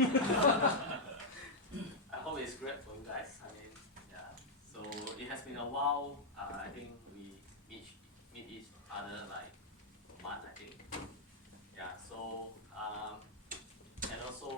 I hope it's great for you guys. I mean, yeah. So it has been a while. I think we meet each other like a month, I think. Yeah. So and also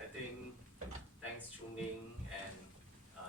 I think thanks Chun Lin and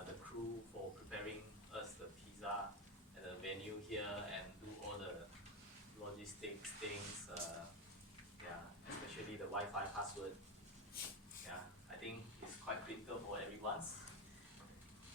the crew for preparing us the pizza at the venue here and do all the logistics things. Yeah, especially the Wi-Fi password. Yeah, I think it's quite critical for everyone's.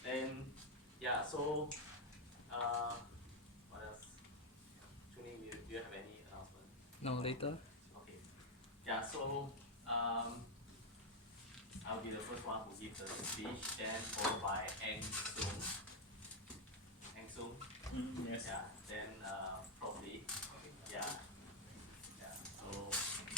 And yeah, so what else? Chun Lin, do you have any announcement? No, later. Okay. Yeah, so I'll be the first one who gives the speech, then followed by Eng Sung. Eng Sung? Yes. Yeah, then probably. Yeah. Yeah. So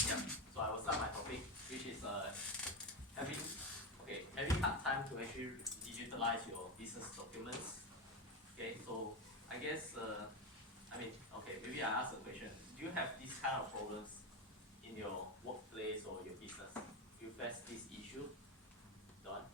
yeah. So I will start my topic, which is having hard time to actually digitalize your business documents. Okay, so I guess maybe I ask a question. Do you have these kind of problems in your workplace or your business? Do you face this issue? Don?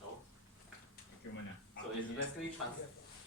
No? So it's basically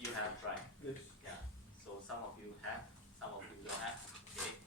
you have, right? Yes. Yeah. So some of you have, some of you don't have. Okay.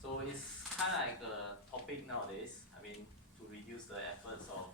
So it's kind of like a topic nowadays. I mean, to reduce the efforts of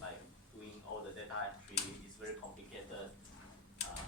like doing all the data entry is very complicated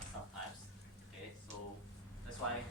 sometimes. Okay. So that's why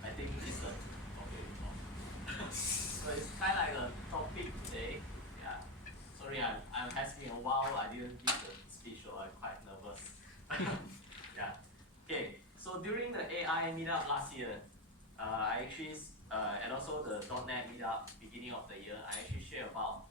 I think it's a okay. So it's kind of like a topic today. Yeah. Sorry, I'm asking a while. I didn't give the speech, so I'm quite nervous. Yeah. Okay. So during the AI meetup last year, I actually and also the .NET meetup beginning of the year, I actually share about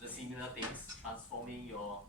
the similar things, transforming your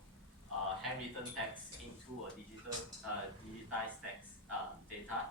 handwritten text into a digitized text data.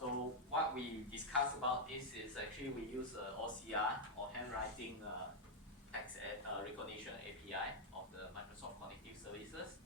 So what we discussed about this is actually we use OCR or handwriting text recognition API of the Microsoft Cognitive Services,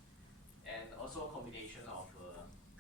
and also a combination of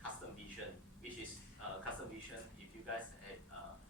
custom vision, which is custom vision. If you guys had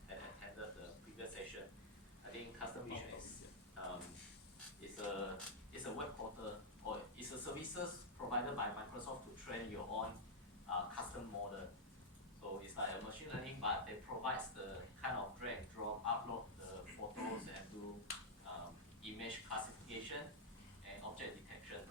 attended the previous session, I think custom vision is a web portal or it's a services provided by Microsoft to train your own custom model. So it's like a machine learning, but it provides the kind of drag and drop, upload the photos and do image classification and object detection.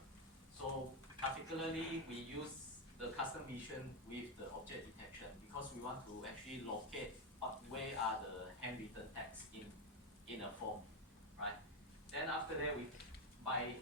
So particularly, we use the custom vision with the object detection because we want to actually locate where are the handwritten text in a form, right? Then after that, by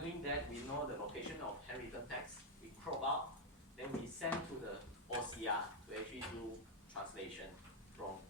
doing that, we know the location of handwritten text. We crop out, then we send to the OCR to actually do translation from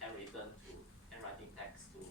handwritten to handwriting text to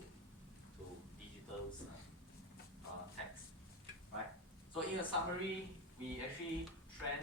digital text, right? So in a summary, we actually train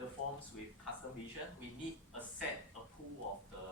the forms with custom vision. We need a pool of the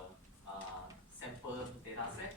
sample data set,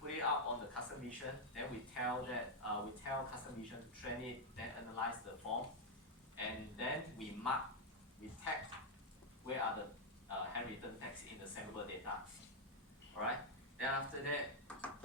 put it out on the custom vision, then we tell custom vision to train it, then analyze the form, and then we tag where are the handwritten text in the sample data. Alright? Then after that,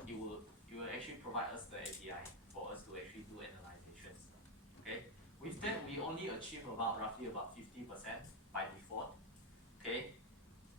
you will actually provide us the API for us to actually do analyzations. Okay? With that, we only achieve roughly about 50% by default. Okay?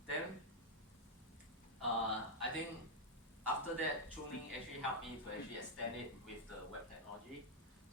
Then I think after that, Chun Lin actually helped me to actually extend it with the web technology.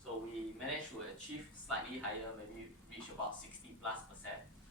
So we managed to achieve slightly higher, maybe reach about 60+%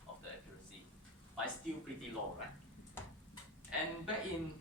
of the accuracy, but it's still pretty low, right? And back in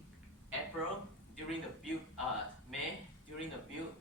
April, during the build,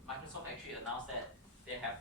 Microsoft actually announced that they have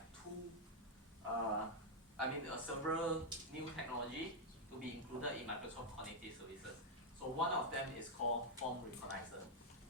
several new technology to be included in Microsoft Cognitive Services. So one of them is called Form Recognizer,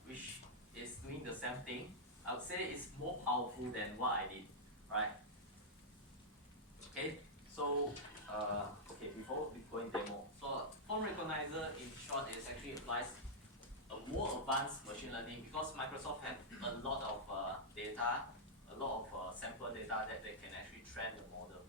which is doing the same thing. I would say it's more powerful than what I did, right? Okay, so before we go in demo, so Form Recognizer in short is actually applies a more advanced machine learning because Microsoft has a lot of data, a lot of sample data that they can actually train the model.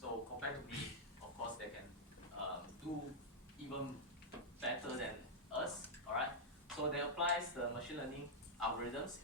So compared to me, of course, they can do even better than us. All right. So they applies the machine learning algorithms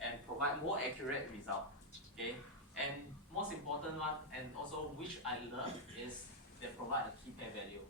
and provide more accurate result. Okay, and most important one, and also which I love, is they provide a key pair value.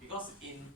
Because in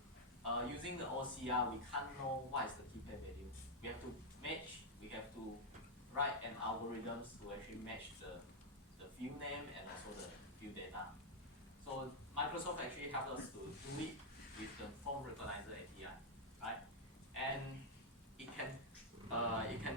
using the OCR, we can't know what is the key pair value. We have to match. We have to write an algorithms to actually match the field name and also the field data. So Microsoft actually helped us to do it with the form recognizer API, right? And it can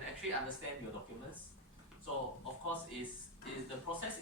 actually understand your documents. So of course, is the process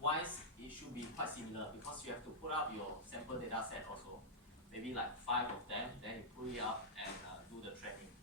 wise, it should be quite similar because you have to put up your sample data set also, maybe like 5 of them, then you put it up and do the training.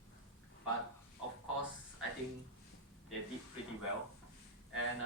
But of course, I think they did pretty well. And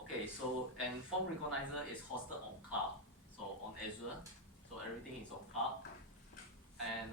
okay, so and form recognizer is hosted on cloud, so on Azure, so everything is on cloud. And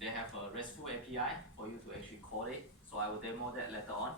they have a RESTful API for you to actually call it. So I will demo that later on.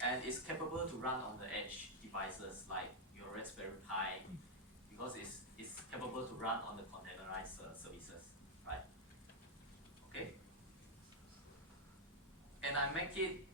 And it's capable to run on the edge devices like your Raspberry Pi, because it's capable to run on the containerized services, right? Okay. And I make it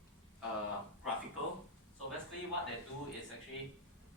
graphical. So basically what they do is actually,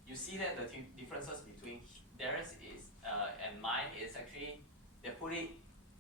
you see that the differences between theirs is and mine is actually, they put it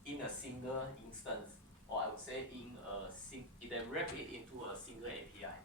in a single instance, or I would say they wrap it into a single API.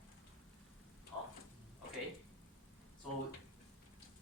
Okay, so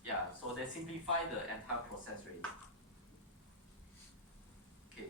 yeah, so they simplify the entire process really. Okay,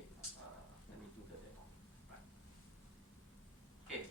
let me do the demo. Right. Okay.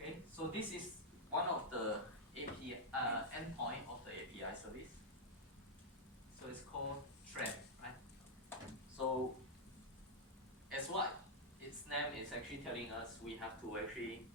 Okay, so this is one of the API endpoint of the API service. So it's called trend, right? So as what its name is actually telling us, we have to actually,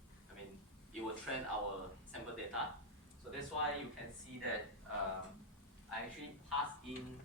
it will train our sample data. So that's why you can see that I actually pass in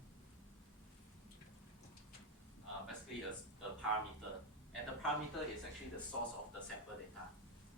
basically a parameter, and the parameter is actually the source of the sample data.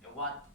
And what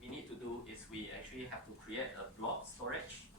we need to do is we actually have to create a blob storage.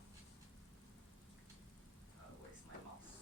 Where's my mouse?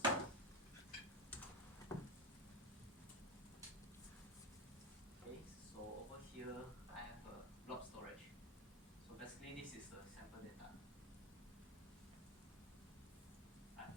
Okay, so over here I have a blob storage. So basically this is the sample data.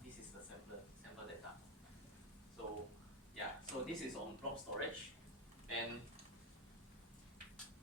This is the sample data. So yeah, so this is on blob storage, and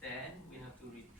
then we have to retrieve.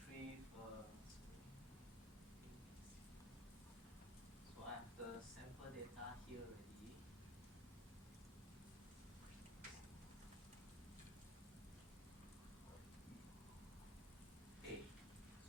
So I have the sample data here already. Okay,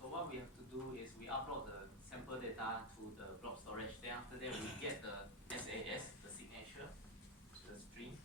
so what we have to do is we upload the sample data to the blob storage. Then after that we get the SAS, the signature, the string.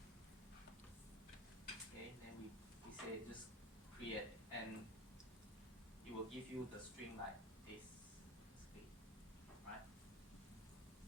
Okay, then we say just create, and it will give you the string like this, right?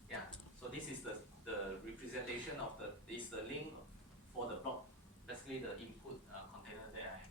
Yeah. So this is the representation of is the link for the blob, basically the input container there.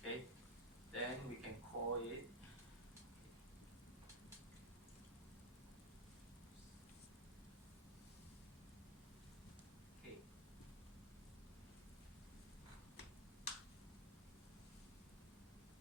Okay. Then we can call it. Okay.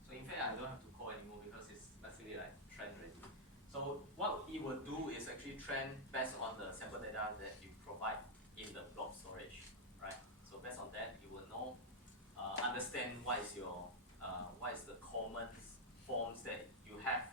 So in fact, I don't have to call anymore because it's basically like trend ready. So what it will do is actually trend based on the sample data that you provide in the blob storage, right? So based on that, you will know, understand what is the common forms that you have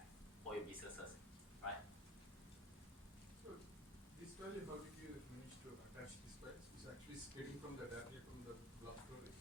for your businesses, right? So this value, how did you manage to attach this files? Is actually splitting from the data from the blob storage?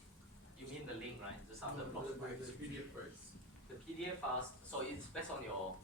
You mean the link, right? Just on the blob storage. The PDF files. The PDF files, so it's based on your,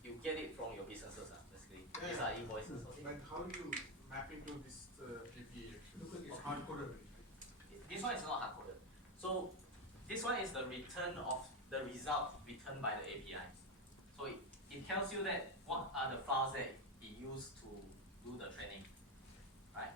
you get it from your businesses, basically. Yeah. These are invoices. Okay? But how do you map into this API actually? Because it's hard-coded. This one is not hard-coded. So this one is the return of the result returned by the API. So it tells you that what are the files that it used to do the training, right?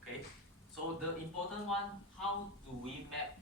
Okay. So the important one, how do we map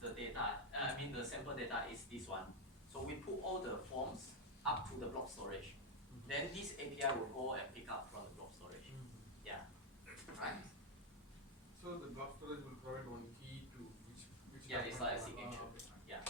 the data? The sample data is this one. So we put all the forms up to the blob storage. Then this API will go and pick up from the blob storage. Yeah. Right. So the blob storage will provide one key to which Yeah, it's like a document signature. okay. Yeah.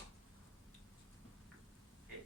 Okay.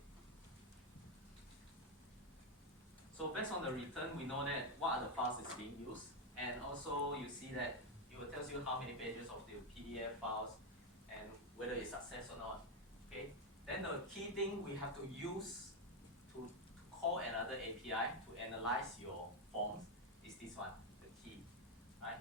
So based on the return, we know that what are the files is being used, and also you see that it will tell you how many pages of the PDF files and whether it's success or not. Okay. Then the key thing we have to use to call another API to analyze your forms is this one, the key, right?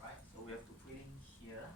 Right, so we have to put in here.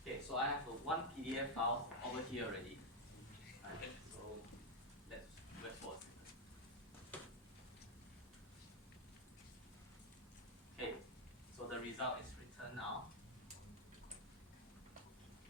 Okay, so I have one PDF file over here already. Right, so let's wait for a second. Okay, so the result is returned now.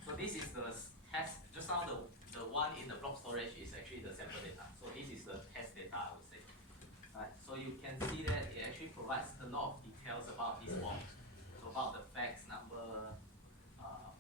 So this is the test. Just now the one in the blob storage is actually the sample data. So this is the test data, I would say. Right, so you can see that it actually provides a lot of details about this form. So about the fax number,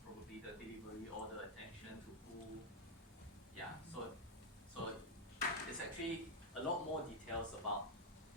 probably the delivery order, attention to who. Yeah, so it's actually a lot more details about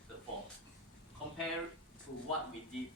the form compared to what we did,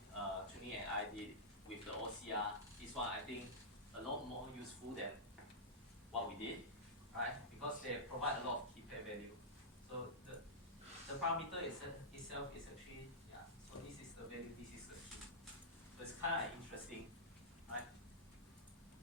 Chun Lin and I did with the OCR. This one I think a lot more useful than what we did, right? Because they provide a lot of key pair value. So the parameter itself is actually, yeah, so this is the value, this is the key. So it's kind of interesting, right?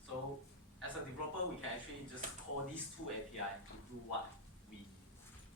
So as a developer, we can actually just call these two API to do what we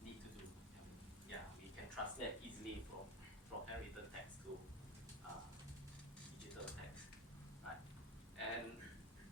need to do. And yeah, we can translate easily from handwritten text to digital text, right? And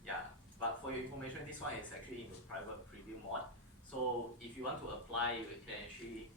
yeah, but for your information, this one is actually in the private preview mode. So if you want to apply, you can actually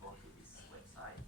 go to this website.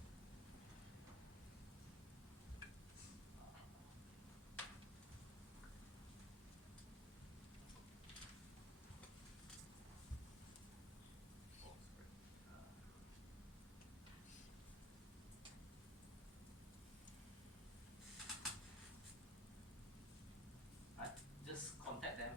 Right, just contact them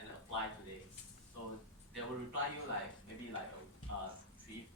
and apply today. So they will reply you like maybe like 3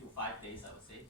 to 5 days, I would say.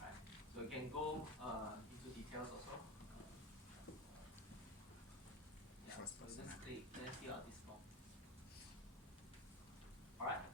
Right. So you can go into details also. Yeah. So just click here on this form. All right.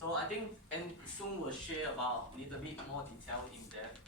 So I think, and soon we'll share about a little bit more detail in depth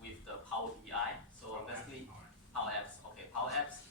with the Power BI. So basically, Power Apps. Okay, Power Apps.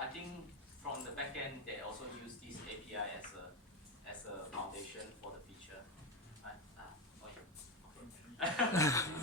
I think from the backend they also use this API as a foundation for the feature. Right? Okay.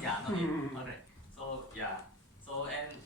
Yeah. Okay. So yeah. So and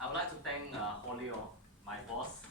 I would like to thank Holio, my boss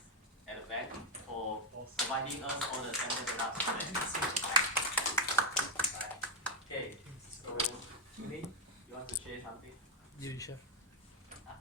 at the back, for providing us all the sample data. Okay, so Julie, you want to share something? Yeah, sure. Huh?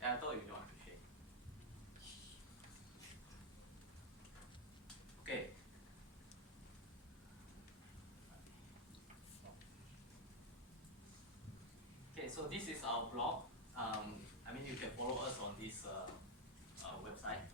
Yeah, I thought you don't want to share. Okay. Okay, so this is our blog. I mean, you can follow us on this website.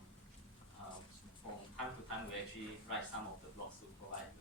From time to time, we actually write some of the blogs to provide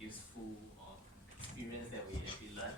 useful experience that we actually learn.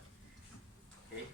Okay.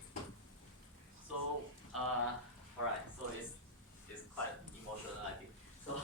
So, alright. So it's quite emotional, I think. So,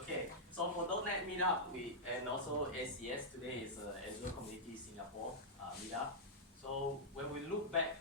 okay. So for .NET Meetup, and also ACS today is Azure Community Singapore Meetup. So when we look back,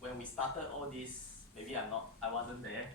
when we started all this, maybe I wasn't there.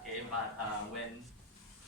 Okay, but when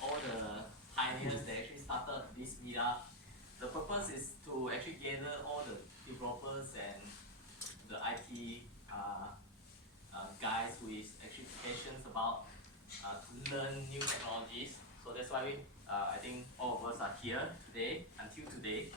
all the pioneers that actually started this meetup, the purpose is to actually gather all the developers and the IT guys who is actually passionate about to learn new technologies. So that's why I think all of us are here today, until today,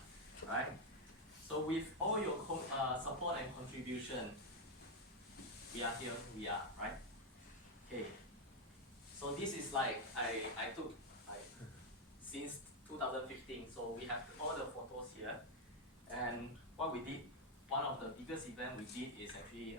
right? So with all your support and contribution, we are here, we are, right? Okay. So this is like, I took like since 2015, so we have all the photos here. And what we did one of the biggest events we did is actually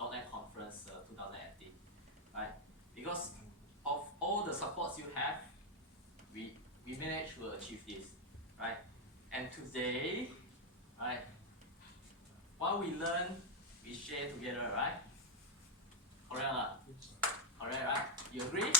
.NET Conference 2018, right? Because of all the supports you have, we managed to achieve this, right? And today, right, what we learn, we share together, right? Correct or not? Correct, right? You agree?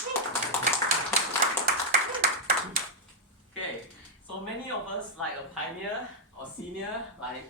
Okay, so many of us, like a pioneer or senior, like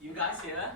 you guys here,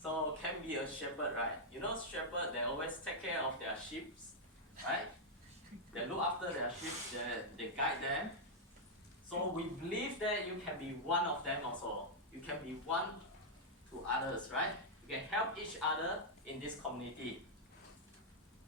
so can be a shepherd, right? You know, shepherd, they always take care of their sheep, right? They look after their sheep, they guide them. So we believe that you can be one of them also. You can be one to others, right? You can help each other in this community.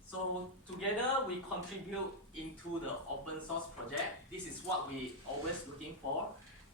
So together we contribute into the open source project. This is what we always looking for.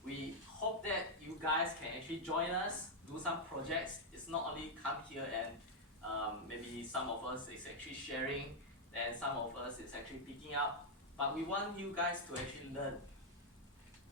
We hope that you guys can actually join us, do some projects. It's not only come here and maybe some of us is actually sharing, and some of us is actually picking up. But we want you guys to actually learn.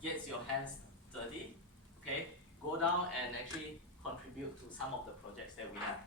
Get your hands dirty, okay? Go down and actually contribute to some of the projects that we have.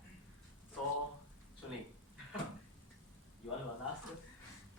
So, Chun Lin, you want to announce it?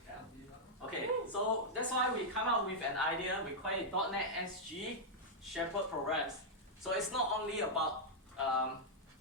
Yeah. Okay, so that's why we come up with an idea. We call it .NET SG Shepherd Programs. So it's not only about,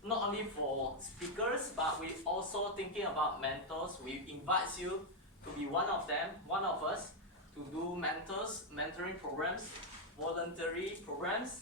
not only for speakers, but we also thinking about mentors. We invite you to be one of them, one of us, to do mentoring programs, voluntary programs,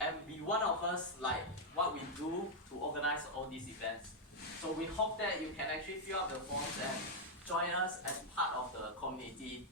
and be one of us like what we do to organize all these events. So we hope that you can actually fill out the forms and join us as part of the community.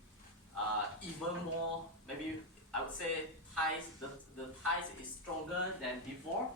Even more, maybe I would say the ties is stronger than before.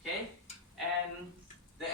Okay, and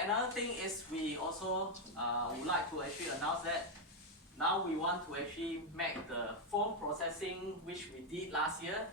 another thing is we also would like to actually announce that now we want to actually make the form processing which we did last year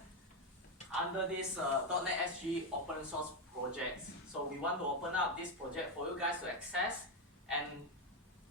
under this .NET SG open source projects. So we want to open up this project for you guys to access and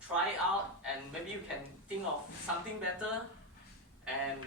try it out, and maybe you can think of something better and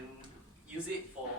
use it for,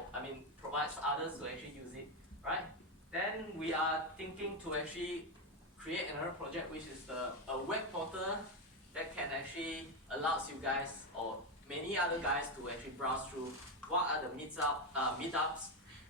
provide others to actually use it, right? Then we are thinking to actually create another project which is a web portal that can actually allows you guys or many other guys to actually browse through what are the meetups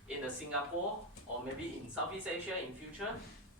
in the Singapore or maybe in Southeast Asia in future,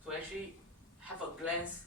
to actually have a glance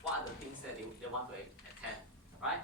what are the things that they want to attend, right?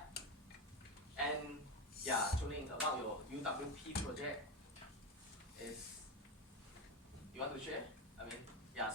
And yeah, Chun Lin, about your UWP project is, you want to share?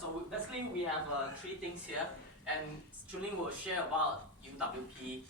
So basically we have 3 things here, and Chun Lin will share about UWP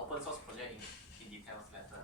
open source project in details later,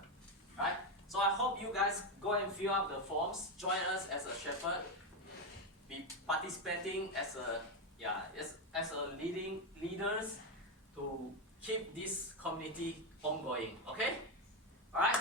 right? So I hope you guys go and fill out the forms, join us as a shepherd, be participating as a leaders to keep this community ongoing. Okay? All right?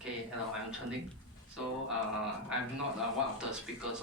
Okay? Hello, I'm Chun Lin. So I'm not one of the speakers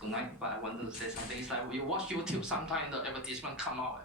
tonight, but I wanted to say something. It's like we watch YouTube, sometimes the advertisement come out.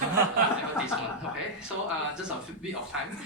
Advertisement, okay? So just a bit of time.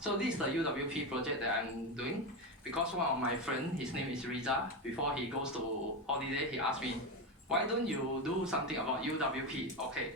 So this is the UWP project that I'm doing, because one of my friends, his name is Riza, before he goes to holiday, he asked me, why don't you do something about UWP? Okay.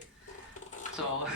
So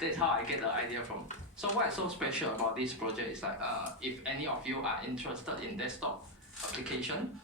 that's how I get the idea from. So what's so special about this project is like, if any of you are interested in desktop application,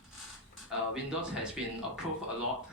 Windows has been approved a lot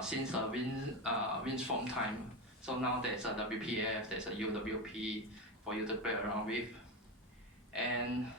since WinForm time. So now there's a WPF, there's a UWP for you to play around with. And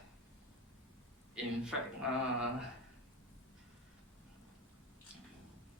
in fact,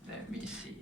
let me see.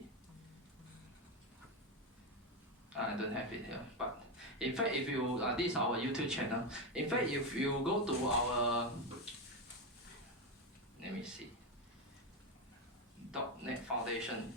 I don't have it here, but in fact, if you this is our YouTube channel. In fact, if you go to our, let me see, .NET Foundation.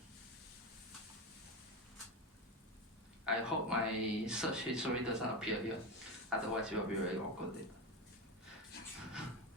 I hope my search history doesn't appear here. Otherwise, it will be very awkward later.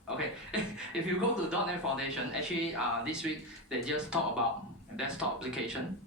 Okay, if you go to .NET Foundation, actually this week they just talk about desktop application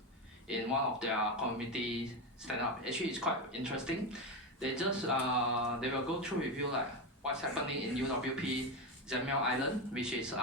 in one of their community stand-up. Actually, it's quite interesting. They just they will go through with you like what's happening in UWP XAML Island, which is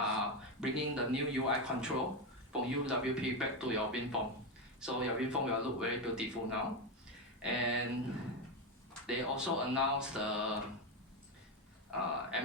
bringing the new UI control from UWP back to your WinForm. So your WinForm will look very beautiful now. And they also announced the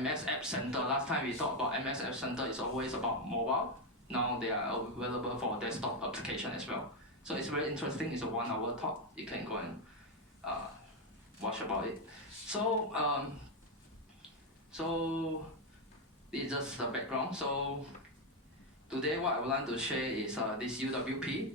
MS App Center. Last time we talked about MS App Center, it's always about mobile. Now they are available for desktop application as well. So it's very interesting. It's a 1 hour talk. You can go and watch about it. So this is just the background. So today what I would like to share is this UWP.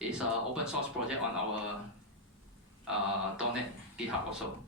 It's an open source project on our .NET GitHub also.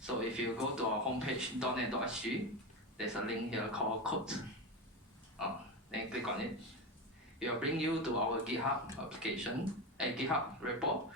So if you go to our homepage .NET.sg, there's a link here called code. Then click on it. It will bring you to our GitHub application, a GitHub repo.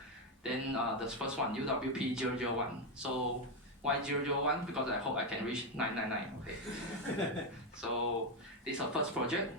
Then the first one, UWP 001. So why 001? Because I hope I can reach 999. Okay. So this is our first project.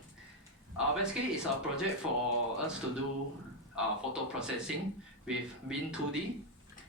Basically, it's a project for us to do photo processing with Win2D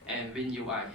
and WinUI.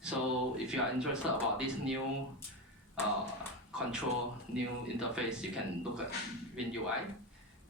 So if you are interested about this new control, new interface, you can look at WinUI.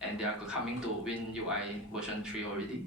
And they are coming to WinUI version 3 already.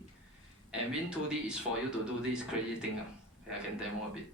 And Win2D is for you to do this crazy thing. I can demo a bit.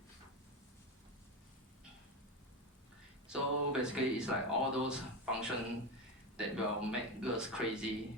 So basically, it's like all those functions that will make girls crazy,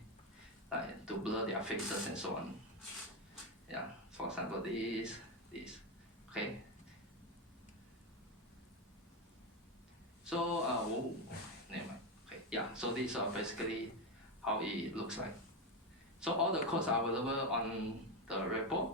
like to blur their faces and so on. Yeah, for example, this, okay. So, never mind. Okay, yeah, so these are basically how it looks like. So all the codes are available on the repo.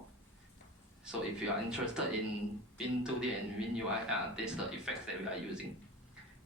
So if you are interested in Win2D and WinUI, this is the effects that we are using.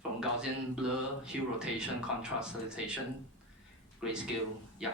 From Gaussian blur, hue rotation, contrast saturation, grayscale, yeah.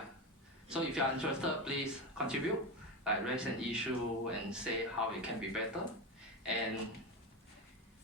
So if you are interested, please contribute, like raise an issue and say how it can be better. And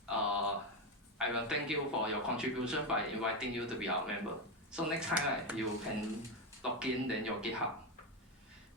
I will thank you for your contribution by inviting you to be our member. So next time you can log in, then your GitHub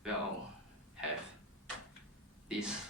will have these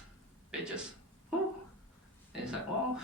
pages. And it's like, well,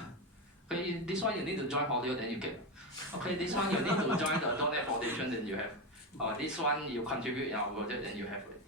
okay, this one you need to join Audio, then you get. Okay, this one you need to join the .NET Foundation, then you have. This one you contribute in our project, then you have it.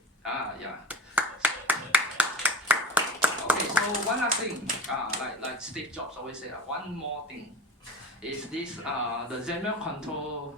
Yeah. Okay, so one last thing, like Steve Jobs always say, one more thing, is this the XAML control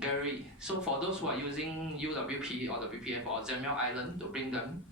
gallery. So for those who are using UWP or the WPF or XAML Island to bring them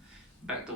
back to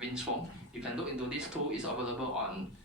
WinForm, you can look into this tool. It's available on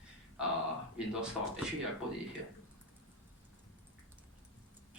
Windows Store. Actually, I put it here.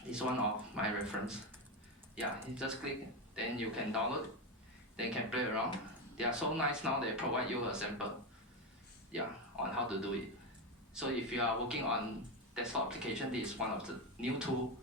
It's one of my reference. Yeah, you just click, then you can download, then you can play around. They are so nice now, they provide you a sample, yeah, on how to do it. So if you are working on desktop application, this is one of the new tools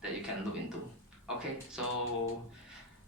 that you can look into. Okay, so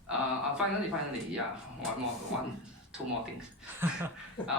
finally, yeah, two more things.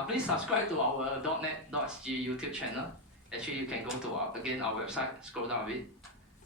Please subscribe to our .NET.sg YouTube channel. Actually, you can go to our website, scroll down a bit,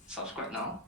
subscribe now.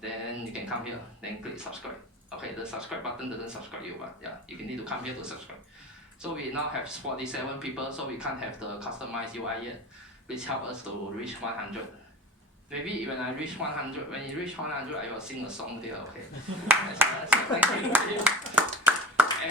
Then you can come here, then click subscribe. Okay, the subscribe button doesn't subscribe you, but yeah, you need to come here to subscribe. So we now have 47 people, so we can't have the customized UI yet. Please help us to reach 100. Maybe when I reach 100, when you reach 100, I will sing a song there. Okay. Thank you.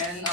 And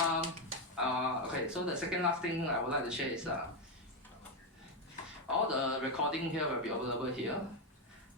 okay, so the second last thing I would like to share is all the recording here will be available here,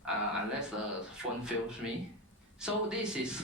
unless the phone fails me. So this is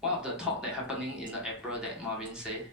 one of the talk that happening in the April that Marvin said.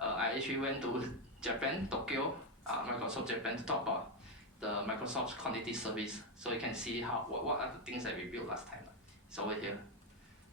I actually went to Japan, Tokyo, Microsoft Japan, to talk about the Microsoft Quantity Service. So you can see what are the things that we built last time. It's over here.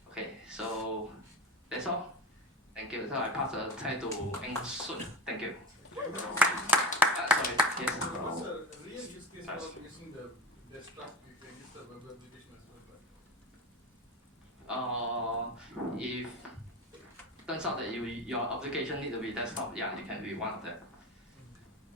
Okay, so that's all. Thank you. So I pass the time to Eng Sun. Thank you. Sorry, yes. what's the real use case for using the desktop? You can use the web application as well, but If turns out that your application need to be desktop, yeah, you can be one of them.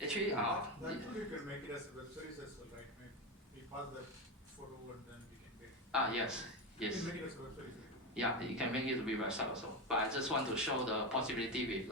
Actually, that tool you can make it as a web service as well, right? I mean, we pass the photo and then we can get. yes. You can make it as a web service. Yeah, you can make it to be website also. But I just want to show the possibility with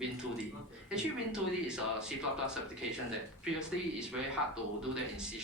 Win2D. Okay. Actually, Win2D is a C++ application that previously is very hard to do that in C#.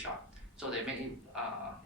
So they make it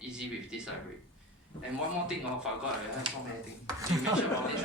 easy with this library. And one more thing, I forgot, I have so many things. You mentioned about this.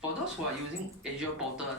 For those who are using Azure Portal,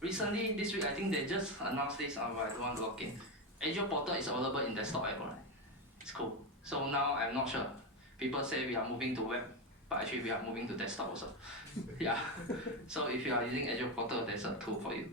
recently this week I think they just announced this, but I don't want to log in. Azure Portal is available in desktop app, right? It's cool. So now I'm not sure. People say we are moving to web, but actually we are moving to desktop also. Yeah. So if you are using Azure Portal, there's a tool for you.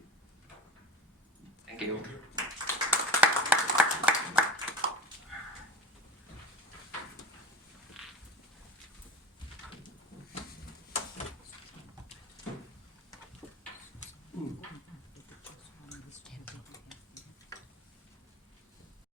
Thank you.